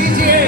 दीजिए।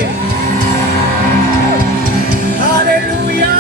हालेलुया,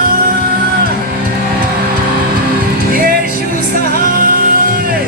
यीशु सहाय।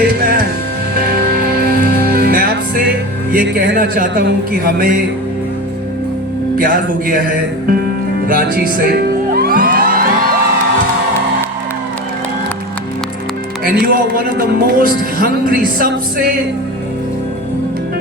आमीन। मैं आपसे ये कहना चाहता हूं कि हमें प्यार हो गया है रांची से, and you are one of the most hungry. सबसे,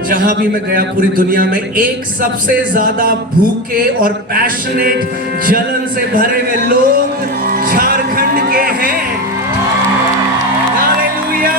जहां भी मैं गया पूरी दुनिया में, एक सबसे ज्यादा भूखे और पैशनेट, जलन से भरे हुए लोग झारखंड के हैं। हालेलुया।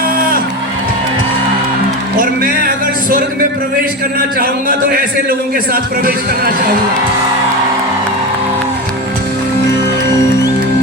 और मैं अगर स्वर्ग में प्रवेश करना चाहूंगा तो ऐसे लोगों के साथ प्रवेश करना चाहूंगा,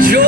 जो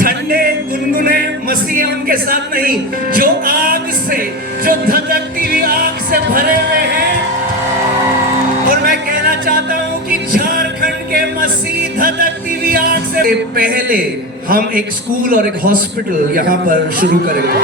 ठंडे गुनगुने मसीह हैं उनके साथ नहीं, जो आग से, जो धधकती हुई आग से भरे हुए हैं। और मैं कहना चाहता हूं कि झारखंड के मसीह धधकती हुई आग से पहले हम एक स्कूल और एक हॉस्पिटल यहां पर शुरू करेंगे।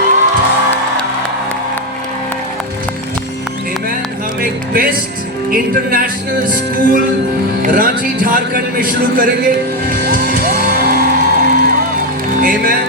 हम एक best international school Ranchi Jharkhand में शुरू करेंगे। आमीन।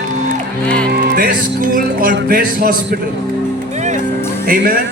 बेस्ट स्कूल और बेस्ट हॉस्पिटल। आमीन।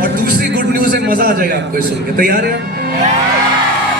और दूसरी गुड न्यूज है, मजा आ जाएगा आपको सुन के। तैयार है?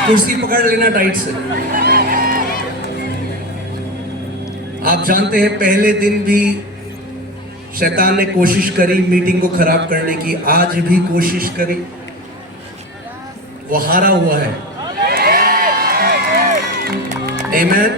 कुर्सी पकड़ लेना टाइट से। आप जानते हैं पहले दिन भी शैतान ने कोशिश करी मीटिंग को खराब करने की, आज भी कोशिश करी, वो हारा हुआ है। आमीन।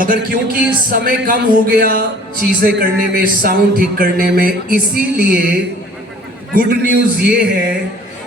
मगर क्योंकि समय कम हो गया चीजें करने में, साउंड ठीक करने में, इसीलिए गुड न्यूज ये है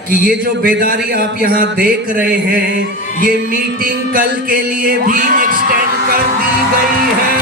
कि ये जो बेदारी आप यहां देख रहे हैं, ये मीटिंग कल के लिए भी एक्सटेंड कर दी गई है।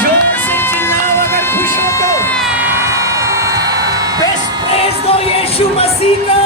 जोर से चिल्लाओ अगर खुश हो तो। बेस्ट प्रेज दो यीशु मसीह को।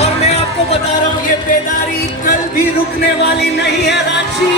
और मैं आपको बता रहा हूं, ये बेदारी कल भी रुकने वाली नहीं है रांची।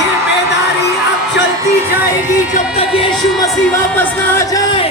ये बेदारी अब चलती जाएगी जब तक यीशु मसीह वापस ना आ जाए।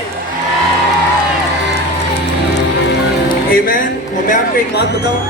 आमीन। और मैं आपको एक बात बताऊं,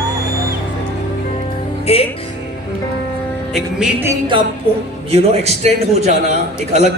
एक मीटिंग का एक्सटेंड हो जाना एक अलग।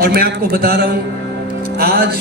और मैं आपको बता रहा हूं, आज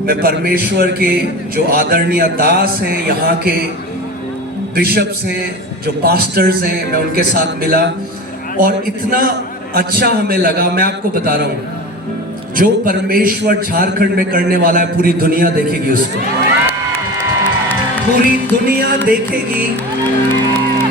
मैं परमेश्वर के जो आदरणीय दास हैं, यहाँ के बिशप्स हैं, जो पास्टर्स हैं, मैं उनके साथ मिला और इतना अच्छा हमें लगा। मैं आपको बता रहा हूं, जो परमेश्वर झारखंड में करने वाला है पूरी दुनिया देखेगी उसको। पूरी दुनिया देखेगी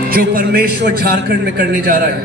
जो परमेश्वर झारखंड में करने जा रहा है।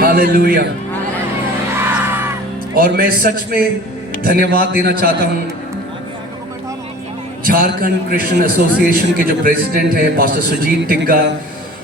हालेलुया। और मैं सच में धन्यवाद देना चाहता हूं झारखंड क्रिश्चियन एसोसिएशन के जो प्रेसिडेंट हैं पास्टर सुजीत टिग्गा,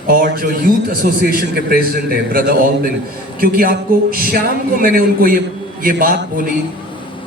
और जो यूथ एसोसिएशन के प्रेसिडेंट हैं ब्रदर ऑलबिन, क्योंकि आपको शाम को मैंने उनको ये बात बोली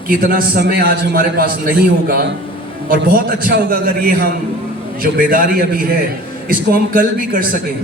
कि इतना समय आज हमारे पास नहीं होगा और बहुत अच्छा होगा अगर ये हम जो बेदारी अभी है इसको हम कल भी कर सकें।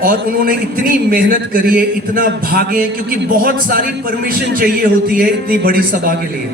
और उन्होंने इतनी मेहनत करी है, इतना भागे, क्योंकि बहुत सारी परमिशन चाहिए होती है इतनी बड़ी सभा के लिए,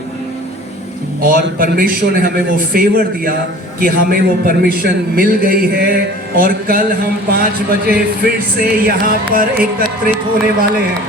और परमेश्वर ने हमें वो फेवर दिया कि हमें वो परमिशन मिल गई है। और कल हम 5 बजे फिर से यहाँ पर एकत्रित होने वाले हैं।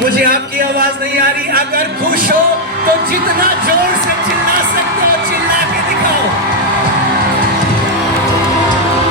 मुझे आपकी आवाज नहीं आ रही? अगर खुश हो तो जितना जोर से चिल्ला सकते हो चिल्ला के दिखाओ।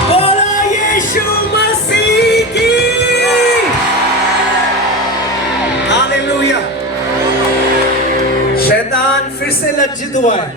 बोलो यीशु मसीह की। हालेलुया। शैतान फिर से लज्जित हुआ है।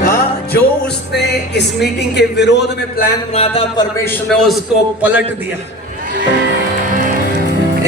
हाँ, जो उसने इस मीटिंग के विरोध में प्लान बनाया था, परमेश्वर ने उसको पलट दिया।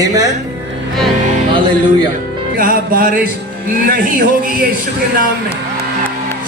आमीन। हालेलुया। कहा बारिश नहीं होगी यीशु के नाम में।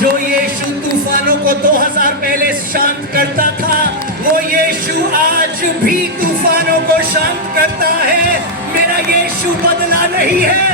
जो यीशु तूफानों को 2000 पहले शांत करता था, वो यीशु आज भी तूफानों को शांत करता है। मेरा यीशु बदला नहीं है।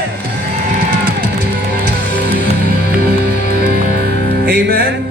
आमीन।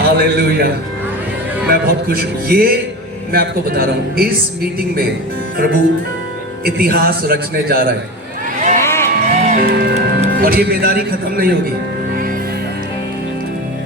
हालेलुया। मैं बहुत खुश हूँ। ये मैं आपको बता रहा हूँ, इस मीटिंग में प्रभु इतिहास रचने जा रहा है और ये बेदारी खत्म नहीं होगी।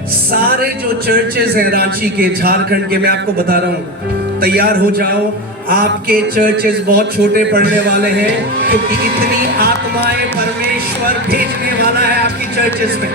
सारे जो चर्चेस हैं रांची के, झारखंड के, मैं आपको बता रहा हूं, तैयार हो जाओ। आपके चर्चेस बहुत छोटे पड़ने वाले हैं क्योंकि इतनी आत्माएं परमेश्वर भेजने वाला है आपकी चर्चेस में।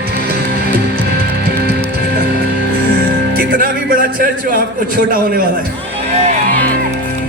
कितना भी बड़ा चर्च हो, आपको छोटा होने वाला है।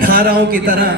धाराओं की तरह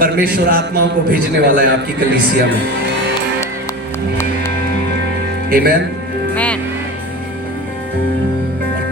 परमेश्वर आत्माओं को भेजने वाला है आपकी कलीसिया में। आमीन।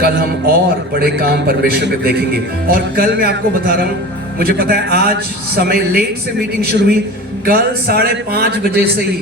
कल हम और बड़े काम परमेश्वर के देखेंगे। और कल मैं आपको बता रहा हूं, मुझे पता है आज समय लेट से मीटिंग शुरू हुई, कल 5:30 बजे से ही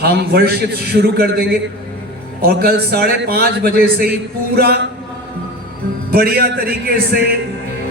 हम वर्शिप शुरू कर देंगे और कल 5:30 बजे से ही पूरा बढ़िया तरीके से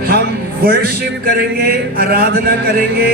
हम वर्शिप करेंगे, आराधना करेंगे,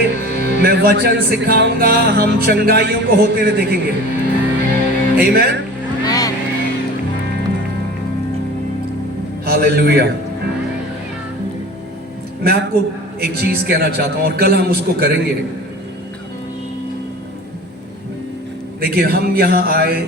मैं वचन सिखाऊंगा, हम चंगाइयों को होते हुए देखेंगे। आमीन। हालेलुया। मैं आपको एक चीज कहना चाहता हूं और कल हम उसको करेंगे। देखिए, हम यहां आए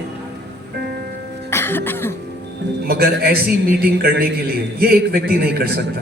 मगर ऐसी मीटिंग करने के लिए ये एक व्यक्ति नहीं कर सकता।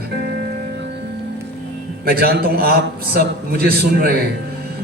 मैं जानता हूं आप सब मुझे सुन रहे हैं,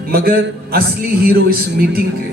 मगर असली हीरो इस मीटिंग के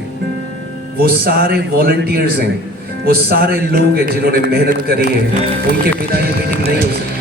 वो सारे वॉलंटियर्स हैं, वो सारे लोग हैं जिन्होंने मेहनत करी है। उनके बिना ये मीटिंग नहीं हो सकती।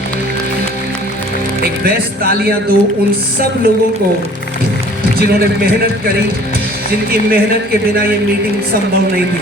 एक बेस्ट तालियां दो उन सब लोगों को जिन्होंने मेहनत करी, जिनकी मेहनत के बिना ये मीटिंग संभव नहीं थी।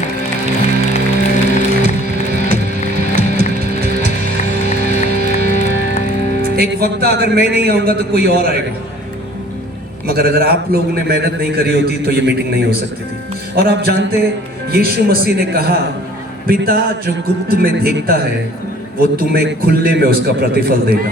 एक वक्ता अगर मैं नहीं आऊंगा तो कोई और आएगा, मगर अगर आप लोगों ने मेहनत नहीं करी होती तो ये मीटिंग नहीं हो सकती थी। और आप जानते हैं, यीशु मसीह ने कहा, पिता जो गुप्त में देखता है वो तुम्हें खुले में उसका प्रतिफल देगा।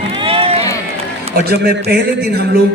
और जब मैं पहले दिन, हम लोग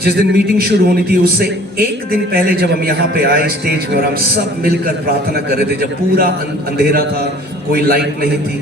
जिस दिन मीटिंग शुरू होनी थी उससे एक दिन पहले जब हम यहाँ पे आए स्टेज में और हम सब मिलकर प्रार्थना कर रहे थे, जब पूरा अंधेरा था, कोई लाइट नहीं थी,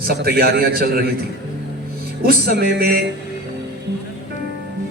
सब तैयारियां चल रही थी, उस समय में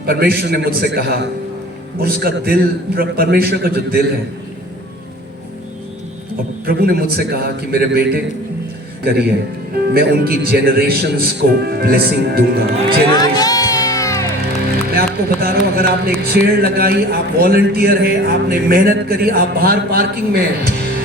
परमेश्वर ने मुझसे कहा, और उसका दिल, परमेश्वर का जो दिल है, और प्रभु ने मुझसे कहा कि मेरे बेटे करिए, मैं उनकी जेनरेशंस को ब्लेसिंग दूंगा। जेनरेशन, मैं आपको बता रहा हूं, अगर आपने एक चेयर लगाई, आप वॉलंटियर है, आपने मेहनत करी, आप बाहर पार्किंग में हैं,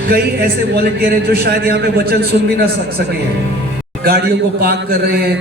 कई ऐसे वॉलंटियर हैं जो शायद यहाँ पे वचन सुन भी ना सके हैं, गाड़ियों को पार्क कर रहे हैं,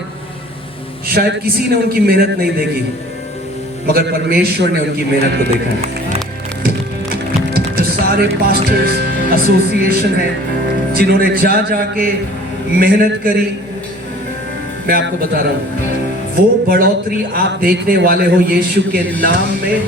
शायद किसी ने उनकी मेहनत नहीं देखी, मगर परमेश्वर ने उनकी मेहनत को देखा है। जो सारे पास्टर्स एसोसिएशन है जिन्होंने जाके मेहनत करी, मैं आपको बता रहा हूं, वो बढ़ोतरी आप देखने वाले हो यीशु के नाम में,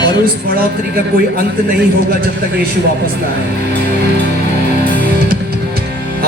और उस बढ़ोतरी का कोई अंत नहीं होगा जब तक यीशु वापस ना आए।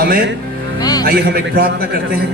आमीन। आइए हम एक प्रार्थना करते हैं।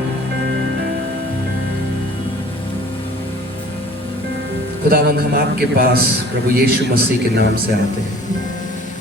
खुदावंद, हम आपके पास प्रभु यीशु मसीह के नाम से आते हैं।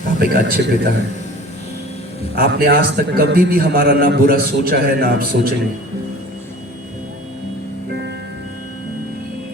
आप एक अच्छे पिता हैं। आपने आज तक कभी भी हमारा ना बुरा सोचा है, ना आप सोचेंगे।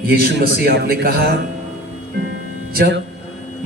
यीशु मसीह, आपने कहा, जब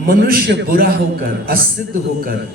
मनुष्य बुरा होकर, असिद्ध होकर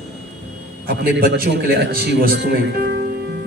अपने बच्चों के लिए अच्छी वस्तुएं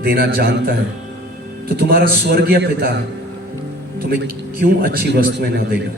देना जानता है, तो तुम्हारा स्वर्गीय पिता तुम्हें क्यों अच्छी वस्तुएं ना देगा?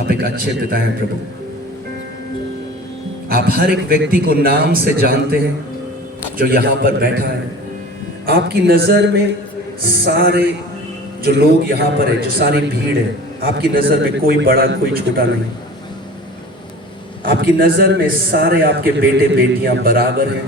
आप एक अच्छे पिता हैं प्रभु। आप हर एक व्यक्ति को नाम से जानते हैं जो यहाँ पर बैठा है। आपकी नजर में सारे जो लोग यहाँ पर है, जो सारी भीड़ है, आपकी नजर में कोई बड़ा कोई छोटा नहीं। आपकी नजर में सारे आपके बेटे बेटियां बराबर हैं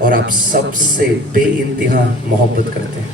और आप सबसे बेइंतहा मोहब्बत करते हैं।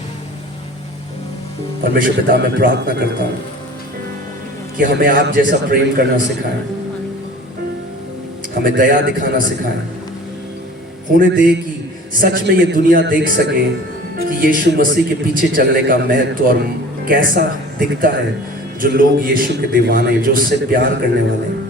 परमेश्वर पिता, मैं प्रार्थना करता हूँ कि हमें आप जैसा प्रेम करना सिखाएं, हमें दया दिखाना सिखाएं, होने दे कि सच में ये दुनिया देख सके कि यीशु मसीह के पीछे चलने का महत्व और कैसा दिखता है जो लोग यीशु के दीवाने, जो उससे प्यार करने वाले हैं।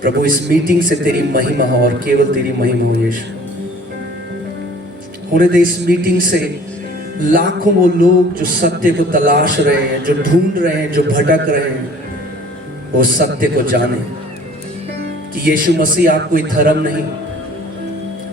प्रभु, इस मीटिंग से तेरी महिमा हो और केवल तेरी महिमा हो यीशु। होने दे इस मीटिंग से लाखों वो लोग जो सत्य को तलाश रहे हैं, जो ढूंढ रहे हैं, जो भटक रहे हैं, वो सत्य को जाने कि यीशु मसीह आप कोई धर्म नहीं,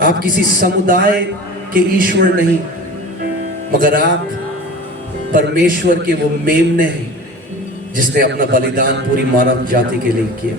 आप किसी समुदाय के ईश्वर नहीं, मगर आप परमेश्वर के वो मेमने हैं जिसने अपना बलिदान पूरी मानव जाति के लिए किया।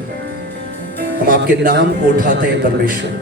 हम आपके नाम को उठाते हैं परमेश्वर,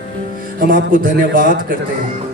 हम आपको धन्यवाद करते हैं।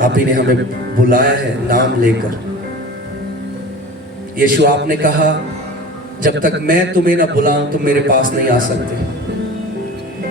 आप ही ने हमें बुलाया है नाम लेकर। यीशु आपने कहा जब तक मैं तुम्हें ना बुलाऊं तुम मेरे पास नहीं आ सकते।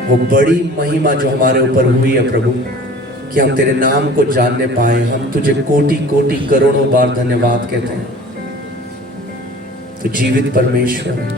वो बड़ी महिमा जो हमारे ऊपर हुई है प्रभु, कि हम तेरे नाम को जानने पाए, हम तुझे कोटि कोटि करोड़ों बार धन्यवाद कहते हैं। तो जीवित परमेश्वर है,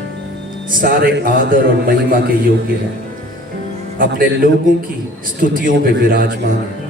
सारे आदर और महिमा के योग्य है, अपने लोगों की स्तुतियों पे विराजमान है।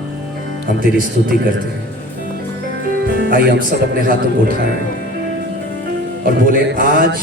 हम तेरी स्तुति करते हैं। आइए हम सब अपने हाथों को उठाएं और बोले, आज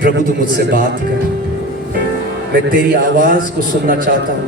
प्रभु तू मुझसे बात कर, मैं तेरी आवाज को सुनना चाहता हूं,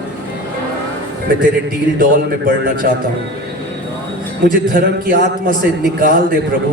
मैं तेरे डील डॉल में पढ़ना चाहता हूं। मुझे धर्म की आत्मा से निकाल दे प्रभु,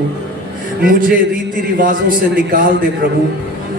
मुझे रीति रिवाजों से निकाल दे प्रभु।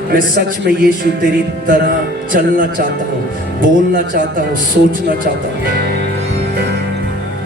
मैं सच में यीशु तेरी तरह चलना चाहता हूं, बोलना चाहता हूं, सोचना चाहता हूं।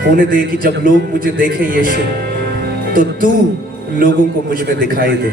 होने दे कि जब लोग मुझे देखें यीशु, तो तू लोगों को मुझ में दिखाई दे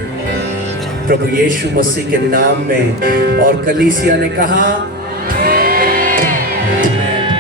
प्रभु यीशु मसीह के नाम में। और कलीसिया ने कहा,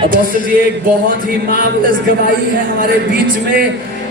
अपोस्टल जी एक बहुत ही मार्वलस गवाही है हमारे बीच में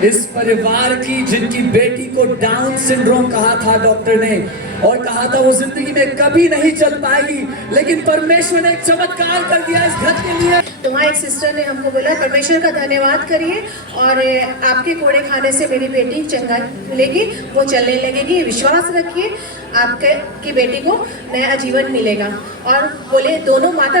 इस परिवार की, जिनकी बेटी को डाउन सिंड्रोम कहा था डॉक्टर ने, और कहा था वो जिंदगी में कभी नहीं चल पाएगी, लेकिन परमेश्वर ने एक चमत्कार कर दिया इस घर के लिए। तो वहाँ एक सिस्टर ने हमको बोला परमेश्वर का धन्यवाद करिए और आपके कोड़े खाने से मेरी बेटी चंगाई मिलेगी, वो चलने लगेगी, विश्वास रखिए आपके की बेटी को नया जीवन मिलेगा। और बोले दोनों माता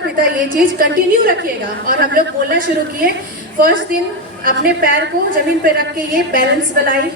पिता ये चीज़ कंटिन्यू रखिएगा। और हम लोग बोलना शुरू किए। फर्स्ट दिन अपने पैर को जमीन पे रख के ये बैलेंस बनाई,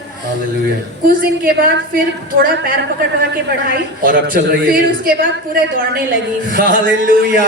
कुछ दिन के बाद फिर थोड़ा पैर पकड़ के बढ़ाई और अब चल रही है। फिर उसके बाद पूरे दौड़ने लगी। हालेलुया,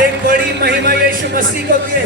एक बड़ी महिमा यीशु मसीह को दिए।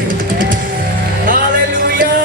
हालेलुया,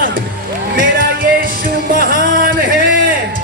मेरा यीशु महान है।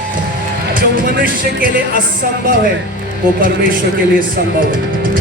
जो मनुष्य के लिए असंभव है वो परमेश्वर के लिए संभव है।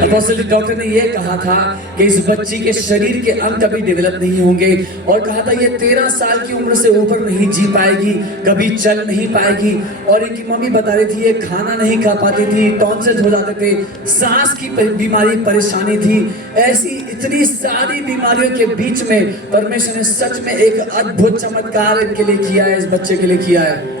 अपोस्टल डॉक्टर ने ये कहा था कि इस बच्ची के शरीर के अंग कभी डेवलप नहीं होंगे, और कहा था ये 13 साल की उम्र से ऊपर नहीं जी पाएगी, कभी चल नहीं पाएगी। और इनकी मम्मी बता रही थी ये खाना नहीं खा पाती थी, टॉन्सिल हो जाते थे, सांस की बीमारी परेशानी थी। ऐसी इतनी सारी बीमारियों के बीच में परमेश्वर ने सच में एक अद्भुत चमत्कार इनके लिए किया है, इस बच्चे के लिए किया है।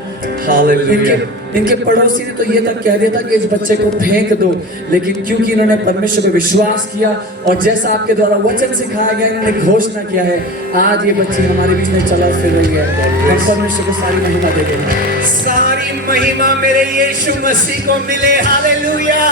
इनके पड़ोसी ने तो ये तक कह दिया था कि इस बच्चे को फेंक दो, लेकिन क्योंकि इन्होंने परमेश्वर पे विश्वास किया और जैसा आपके द्वारा वचन सिखाया गया, इन्होंने घोषणा किया है, आज ये बच्ची हमारे बीच में चला फिर रही है। हम परमेश्वर को सारी महिमा दे देंगे। सारी महिमा मेरे यीशु मसीह को मिले। हालेलुया।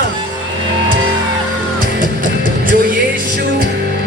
जो यीशु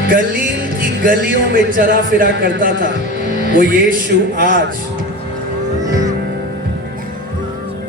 गलील की गलियों में चरा फिरा करता था, वो यीशु आज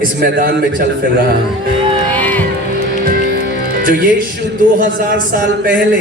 इस मैदान में चल फिर रहा है। जो यीशु 2000 साल पहले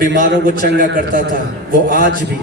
बीमारों को चंगा करता था, वो आज भी।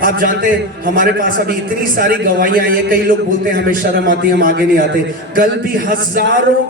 आप जानते हैं हमारे पास अभी इतनी सारी गवाहियां आई हैं। कई लोग बोलते हैं हमें शर्म आती है, हम आगे नहीं आते। कल भी हजारों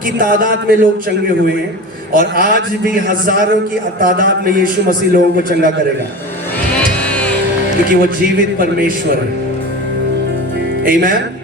की तादाद में लोग चंगे हुए हैं, और आज भी हजारों की तादाद में यीशु मसीह लोगों को चंगा करेगा, क्योंकि वो जीवित परमेश्वर है। आमीन।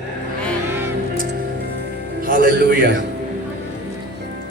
हालेलुया।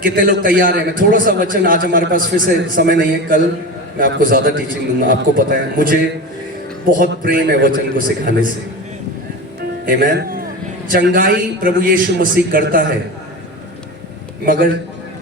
कितने लोग तैयार हैं? मैं थोड़ा सा वचन, आज हमारे पास फिर से समय नहीं है, कल मैं आपको ज्यादा टीचिंग दूंगा। आपको पता है मुझे बहुत प्रेम है वचन को सिखाने से। आमीन। चंगाई प्रभु यीशु मसीह करता है, मगर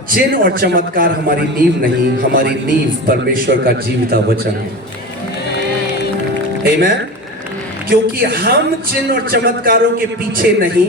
चिन्ह और चमत्कार हमारी नींव नहीं, हमारी नींव परमेश्वर का जीवित वचन है। आमीन। क्योंकि हम चिन्ह और चमत्कारों के पीछे नहीं,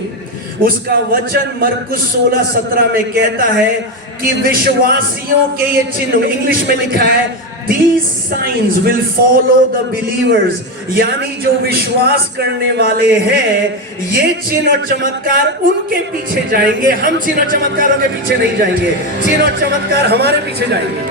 उसका वचन मरकुस 16:17 में कहता है कि विश्वासियों के ये चिन्ह, इंग्लिश में लिखा है These signs will follow the believers, यानी जो विश्वास करने वाले हैं, ये चिन्ह और चमत्कार उनके पीछे जाएंगे। हम चिन्ह और चमत्कारों के पीछे नहीं जाएंगे, चिन्ह और चमत्कार हमारे पीछे जाएंगे।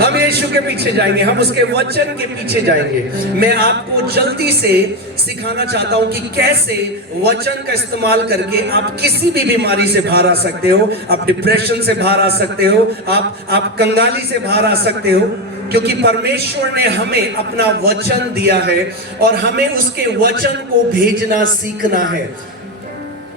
हम यीशु के पीछे जाएंगे, हम उसके वचन के पीछे जाएंगे। मैं आपको जल्दी से सिखाना चाहता हूं कि कैसे वचन का इस्तेमाल करके आप किसी भी बीमारी से बाहर आ सकते हो, आप डिप्रेशन से बाहर आ सकते हो, आप कंगाली से बाहर आ सकते हो, क्योंकि परमेश्वर ने हमें अपना वचन दिया है और हमें उसके वचन को भेजना सीखना है।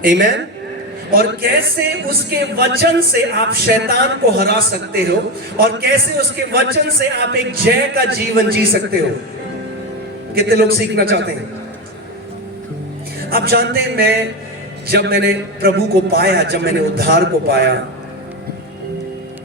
आमीन। और कैसे उसके वचन से आप शैतान को हरा सकते हो और कैसे उसके वचन से आप एक जय का जीवन जी सकते हो। कितने लोग सीखना चाहते हैं? आप जानते हैं, जब मैंने प्रभु को पाया, जब मैंने उद्धार को पाया,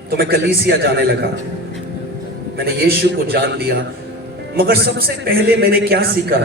तो मैं कलीसिया जाने लगा, मैंने यीशु को जान लिया। मगर सबसे पहले मैंने क्या सीखा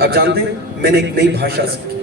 आप जानते हैं? मैंने एक नई भाषा सीखी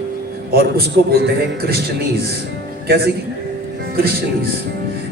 और उसको बोलते हैं क्रिश्चियनीज। क्या सीखी? क्रिश्चियनीज।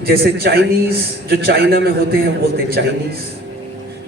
जैसे चाइनीज जो चाइना में होते हैं वो बोलते हैं चाइनीज,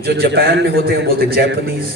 जो जापान में होते हैं वो बोलते हैं जापानीज,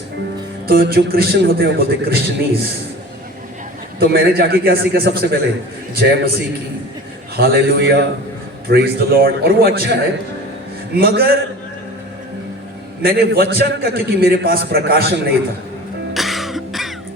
तो जो क्रिश्चियन होते हैं वो बोलते हैं क्रिश्चियनीज। तो मैंने जाके क्या सीखा? सबसे पहले जय मसीह की, हालेलुया, प्रेज द लॉर्ड, और वो अच्छा है। मगर मैंने वचन का, क्योंकि मेरे पास प्रकाशन नहीं था,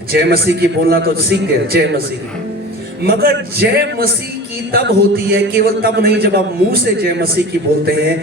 जय मसीह की बोलना तो सीख गए, जय मसीह की। मगर जय मसीह की तब होती है, केवल तब नहीं जब आप मुंह से जय मसीह की बोलते हैं।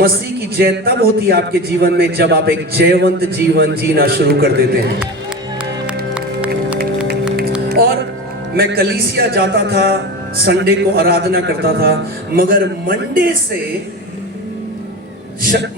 मसीह की जय तब होती है आपके जीवन में जब आप एक जयवंत जीवन जीना शुरू कर देते हैं। और मैं कलीसिया जाता था, संडे को आराधना करता था, मगर मंडे से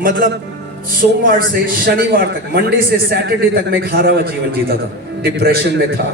मतलब सोमवार से शनिवार तक, मंडे से सैटरडे तक मैं हारा हुआ जीवन जीता था। डिप्रेशन में था,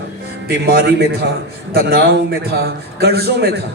बीमारी में था, तनाव में था, कर्जों में था।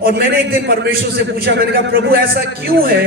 और मैंने एक दिन परमेश्वर से पूछा, मैंने कहा प्रभु ऐसा क्यों है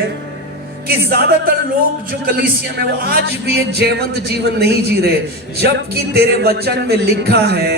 कि ज्यादातर लोग जो कलीसिया में वो आज भी एक जयवंत जीवन नहीं जी रहे, जबकि तेरे वचन में लिखा है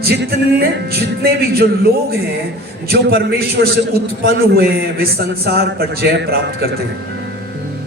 जितने भी जो लोग हैं जो परमेश्वर से उत्पन्न हुए हैं वे संसार पर जय प्राप्त करते हैं।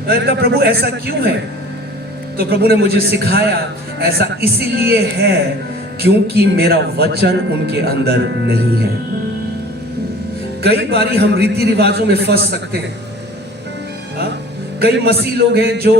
मैंने कहा प्रभु ऐसा क्यों है? तो प्रभु ने मुझे सिखाया ऐसा इसीलिए है क्योंकि मेरा वचन उनके अंदर नहीं है। कई बारी हम रीति रिवाजों में फंस सकते हैं। कई मसीह लोग हैं जो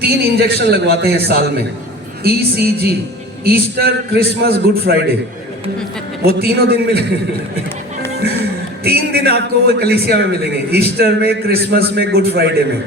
3 इंजेक्शन लगवाते हैं साल में, ECG, Easter, Christmas, good Friday, वो तीनों दिन मिले 3 दिन आपको वो कलीसिया में मिलेंगे, ईस्टर में, क्रिसमस में, गुड फ्राइडे में।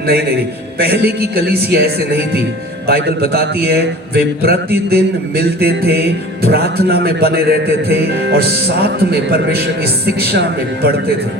नहीं, पहले की कलीसिया ऐसे नहीं थी। बाइबल बताती है वे प्रतिदिन मिलते थे, प्रार्थना में बने रहते थे और साथ में परमेश्वर की शिक्षा में पढ़ते थे।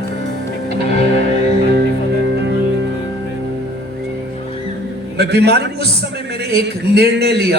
मैं बीमारी में उस समय मैंने एक निर्णय लिया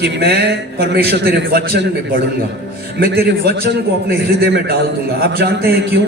कि मैं परमेश्वर तेरे वचन में बढ़ूंगा, मैं तेरे वचन को अपने हृदय में डाल दूंगा। आप जानते हैं क्यों?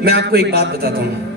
मैं आपको एक बात बताता हूं।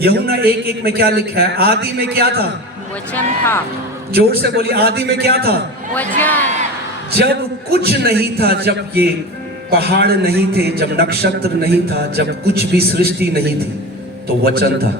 यूहन्ना 1:1 में क्या लिखा है? आदि में क्या था? वचन था। जोर से बोलिए, आदि में क्या था? वचन। जब कुछ नहीं था, जब ये पहाड़ नहीं थे, जब नक्षत्र नहीं था, जब कुछ भी सृष्टि नहीं थी, तो वचन था।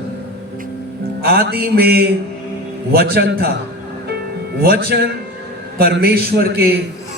आदि में वचन था, वचन परमेश्वर के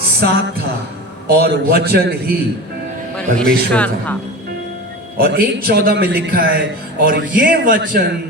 साथ था और वचन ही परमेश्वर था। और 1:14 में लिखा है, और ये वचन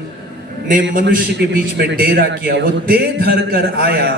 ने मनुष्य के बीच में डेरा किया, वो देह धर कर आया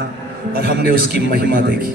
और हमने उसकी महिमा देखी।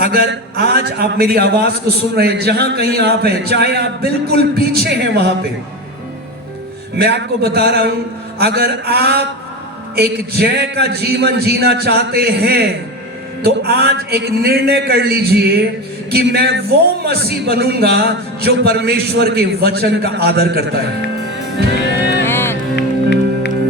अगर आज आप मेरी आवाज को सुन रहे हैं, जहां कहीं आप हैं, चाहे आप बिल्कुल पीछे हैं वहां पे, मैं आपको बता रहा हूं, अगर आप एक जय का जीवन जीना चाहते हैं तो आज एक निर्णय कर लीजिए कि मैं वो मसीह बनूंगा जो परमेश्वर के वचन का आदर करता है।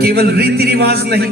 केवल रीति रिवाज नहीं,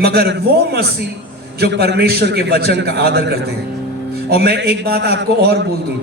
मगर वो मसीह जो परमेश्वर के वचन का आदर करते हैं। और मैं एक बात आपको और बोल दूं,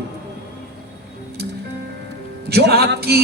जो आपकी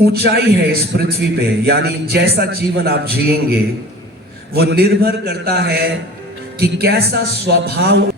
ऊंचाई है इस पृथ्वी पे, यानी जैसा जीवन आप जिएंगे, वो निर्भर करता है कि कैसा स्वभाव।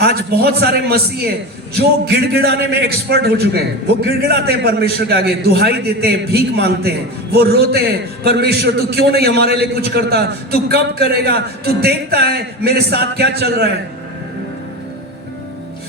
आज बहुत सारे मसीह हैं जो गिड़गिड़ाने में एक्सपर्ट हो चुके हैं। वो गिड़गिड़ाते हैं परमेश्वर के आगे, दुहाई देते हैं, भीख मांगते हैं, वो रोते हैं, परमेश्वर तू क्यों नहीं हमारे लिए कुछ करता, तू कब करेगा, तू देखता है मेरे साथ क्या चल रहा है।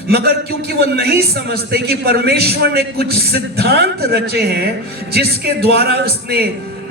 मगर क्योंकि वो नहीं समझते कि परमेश्वर ने कुछ सिद्धांत रचे हैं जिसके द्वारा उसने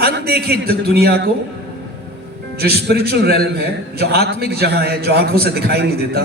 अनदेखी दुनिया को, जो स्पिरिचुअल रेल्म है, जो आत्मिक जहां है, जो आंखों से दिखाई नहीं देता,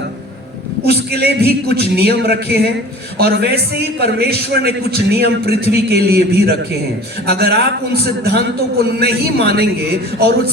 उसके लिए भी कुछ नियम रखे हैं। और वैसे ही परमेश्वर ने कुछ नियम पृथ्वी के लिए भी रखे हैं। अगर आप उन सिद्धांतों को नहीं मानेंगे और वो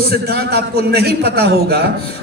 सिद्धांत आपको नहीं पता होगा,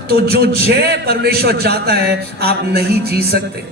तो जो जय परमेश्वर चाहता है आप नहीं जी सकते।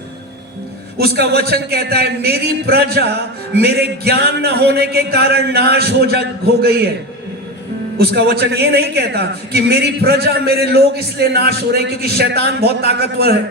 उसका वचन कहता है, मेरी प्रजा मेरे ज्ञान न होने के कारण नाश हो गई है। उसका वचन ये नहीं कहता कि मेरी प्रजा, मेरे लोग इसलिए नाश हो रहे हैं क्योंकि शैतान बहुत ताकतवर है,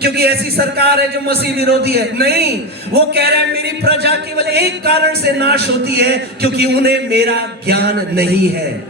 क्योंकि ऐसी सरकार है जो मसीह विरोधी है। नहीं, वो कह रहा है मेरी प्रजा केवल एक कारण से नाश होती है, क्योंकि उन्हें मेरा ज्ञान नहीं है।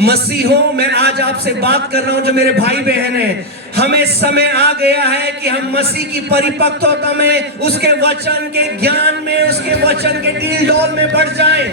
मसीहों, मैं आज आपसे बात कर रहा हूं जो मेरे भाई बहन हैं, हमें समय आ गया है कि हम मसीह की परिपक्वता में, उसके वचन के ज्ञान में, उसके वचन के डील डॉल में बढ़ जाएं।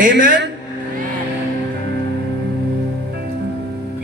आमेन।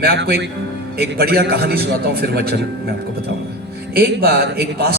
मैं आपको एक बढ़िया कहानी सुनाता हूं, फिर वचन मैं आपको बताऊंगा। एक बार एक पास्टर